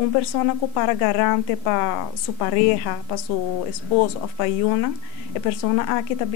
uma pessoa que para garante para sua pareja, para seu esposo ou para Yuna, a pessoa aqui está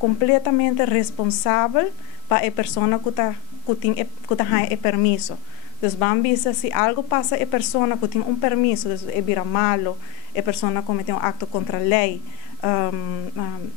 completamente responsável para a pessoa que tem o permisso. Então, vamos ver se algo passa a pessoa que tem um permisso, então é vira malo, a pessoa cometeu um acto contra a lei,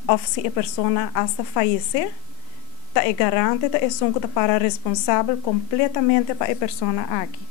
ou se a pessoa hasta falecer, é garante que é que para responsável completamente para a pessoa aqui.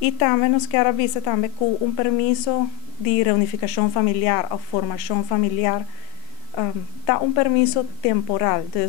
E também nos quer avisar também que um permisso de reunificação familiar ou formação familiar está um permisso temporal. Então,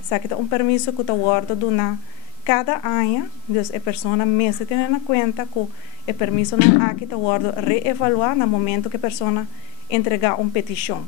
sabe, um permisso que está guardado durante cada ano. Então, a pessoa mesmo tem em conta que o permisso não aqui está guardado reevaluar no momento que a pessoa entregar uma petição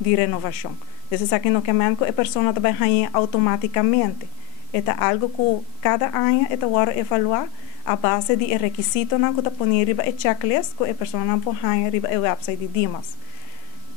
de renovação. Então, sabe que no que a pessoa também ganha automaticamente. É algo que cada ano está guardado evaluar a base de requisito na que está ponível no checklist que a pessoa não pode ganhar no website de Dimas.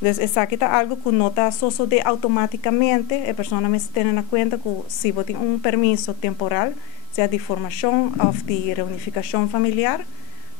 Então, essa aqui é algo que não está sucede automaticamente. A pessoa não se tem em conta que se você tem um permisso temporal, seja de formação ou de reunificação familiar,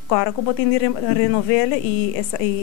claro que você tem de renovar e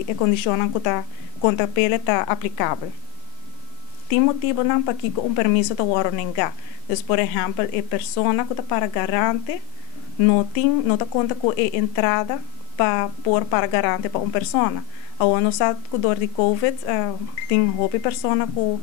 a condição que está contra ele está aplicável. Tem motivo não para que um permisso está guardado ninguém. Então, por exemplo, a pessoa que está para garante não está conta com a entrada para garante para uma pessoa. Ao ano sabe que dor de Covid tem houve pessoa que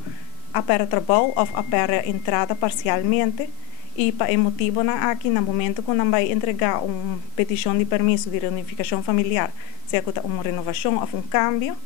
apera trabalho ou apera entrada parcialmente e para o motivo na aqui no momento que não vai entregar uma petição de permisso de reunificação familiar, seja que uma renovação ou um cambio,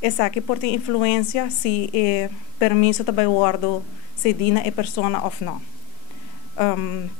essa aqui pode ter influência se o permisso também guardo se dina a pessoa ou não.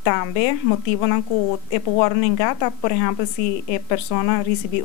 Também motivo não que é por negata, por exemplo, se a pessoa recebe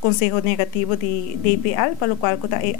conselho negativo de DPL, para o qual é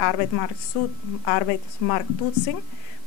arbeidsmarkttoetsing,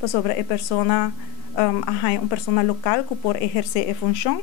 sobre a pessoa uma pessoa local que por exercer a função,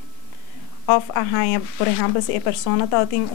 ou por exemplo, se a pessoa tem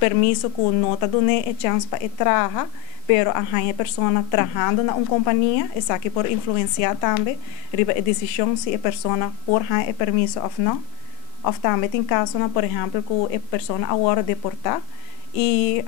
permisso que não está dando a chance para trabalhar, pero a pessoa trabalhando na uma companhia, essa aqui por influenciar também a decisão se a pessoa por ter permisso ou não. Ou também tem caso, por exemplo, que a pessoa agora deportar e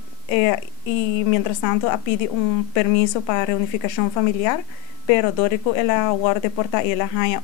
mientras tanto a pedir permisso para reunificação familiar, pero dore que ela agora deportar, ela ganha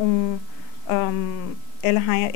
ela ganha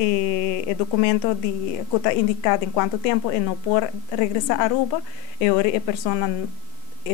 o documento que está indicado em quanto tempo e não pode regressar a Aruba, e agora a pessoa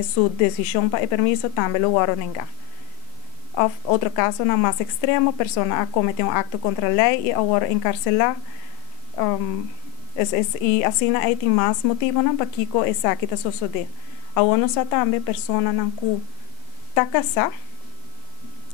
sua decisão para o permisso também lo guarda ninguém. Outro caso, na mais extremo, a pessoa cometeu um acto contra a lei e agora encarcelar. E assim aí tem mais motivo para que essa aqui está sucedendo. Agora nós também pessoa não está casada,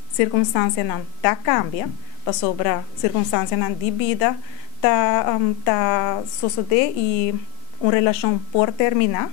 circunstância não está cambia, para sobre a circunstância não de vida está sucedendo e uma relação por terminar.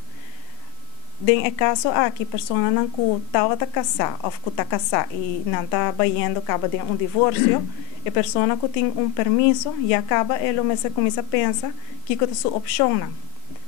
Den caso aqui pessoa não estava casada ou que está casada e não está vendo acaba de divórcio, a pessoa que tem permisso e acaba ela começa a pensar que é sua opção não.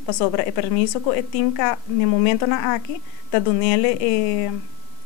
Para sobre o permisso que tem no momento na aqui está dando ele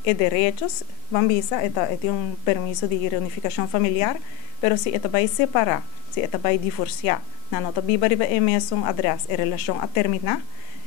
direitos, vamos ver, tem permisso de reunificação familiar, pero se vai separar, se vai divorciar, não está viva é mesmo adresse, a relação a terminar.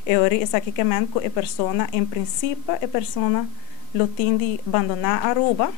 E ora essa aqui que a pessoa, em princípio, a pessoa lo tem de abandonar a Aruba,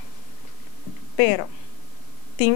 pero tem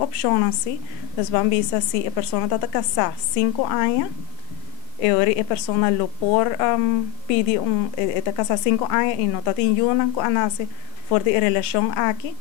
opção assim, nós vamos ver se a pessoa está casada 5 anos, e ora a pessoa lo por pedir está casada 5 anos e não está tem uma com a nasce for de relação aqui,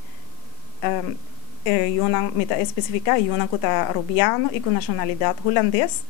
uma me está especificar, uma que está rubiano e com nacionalidade holandês.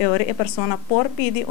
E ora a pessoa por pedir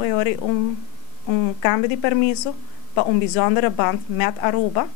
cambio de permisso para bijzondere band met Aruba.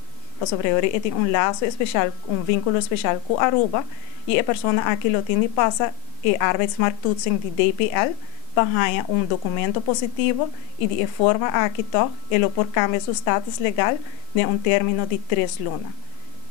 Sobre ora tem laço especial, vínculo especial com Aruba. E a pessoa aqui lo tem de passar arbeidsmarkttoetsing de DPL para ganhar documento positivo e de forma aqui toch ele por cambiar seu status legal em término de 3 lunas.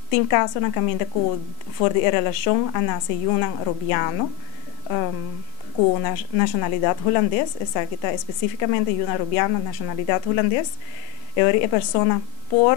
Tem caso na caminho que for de relação a nasce rubiano. Com nacionalidade holandesa, essa aqui está especificamente uma rubiana nacionalidade holandesa, e a pessoa por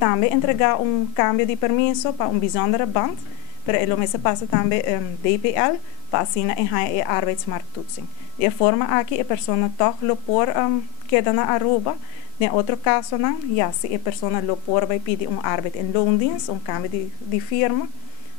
também entregar cambio de permisso para bijzondere band, mas ele se passa também DPL para assim en a arbeidsmarkttoetsing. De forma aqui a persona toch lo por queda na Aruba. In outro caso, ja, se a persona lo por vai pedir arbeid in loondienst, cambio de firma,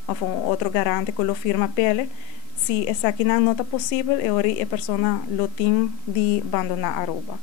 of outro garante que lo firma pele. Se essa aqui não está possível, a persona lo tem de abandonar Aruba.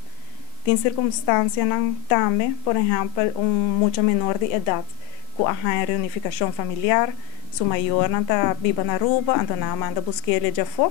Tem circunstância também, por exemplo, muito menor de idade, que há reunificação familiar, su maior não está viva na Aruba, então não manda buscar ele já foi.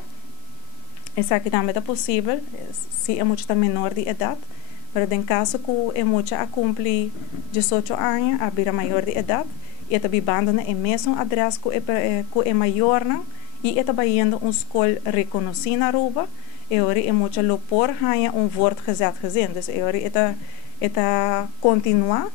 Essa aqui também é possível, se é muito menor de idade. Mas em caso que é muito a cumprir 18 anos, a vir maior de idade, e está vivendo na mesmo adresse que é maior, e está indo escola reconhecida na Aruba, e agora é muito lo por ganhar woord gezet gezin. Dus agora está continuar,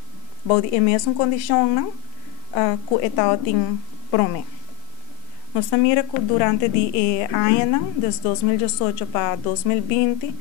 boude a mesma condição que está tem promê. Nós mira que durante de ano, desde 2018 para 2020,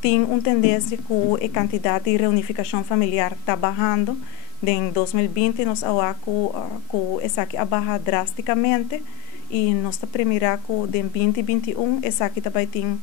tem tendência que a quantidade de reunificação familiar está bajando. Em 2020, nós que essa aqui baixa drasticamente e nós primeira que em 2021 essa aqui também tem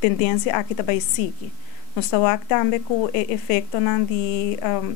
tendência a que também sigue. Nós também que o efeito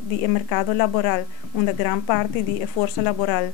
de mercado laboral, onde grande parte de força laboral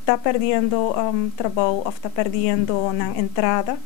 está perdendo trabalho ou está perdendo na entrada.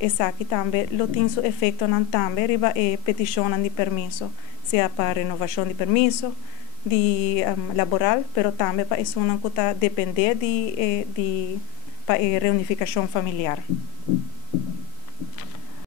Essa aqui também tem seu efeito também riba petição de permisso, seja para renovação de permisso de laboral, pero também para isso que está depender de para reunificação familiar.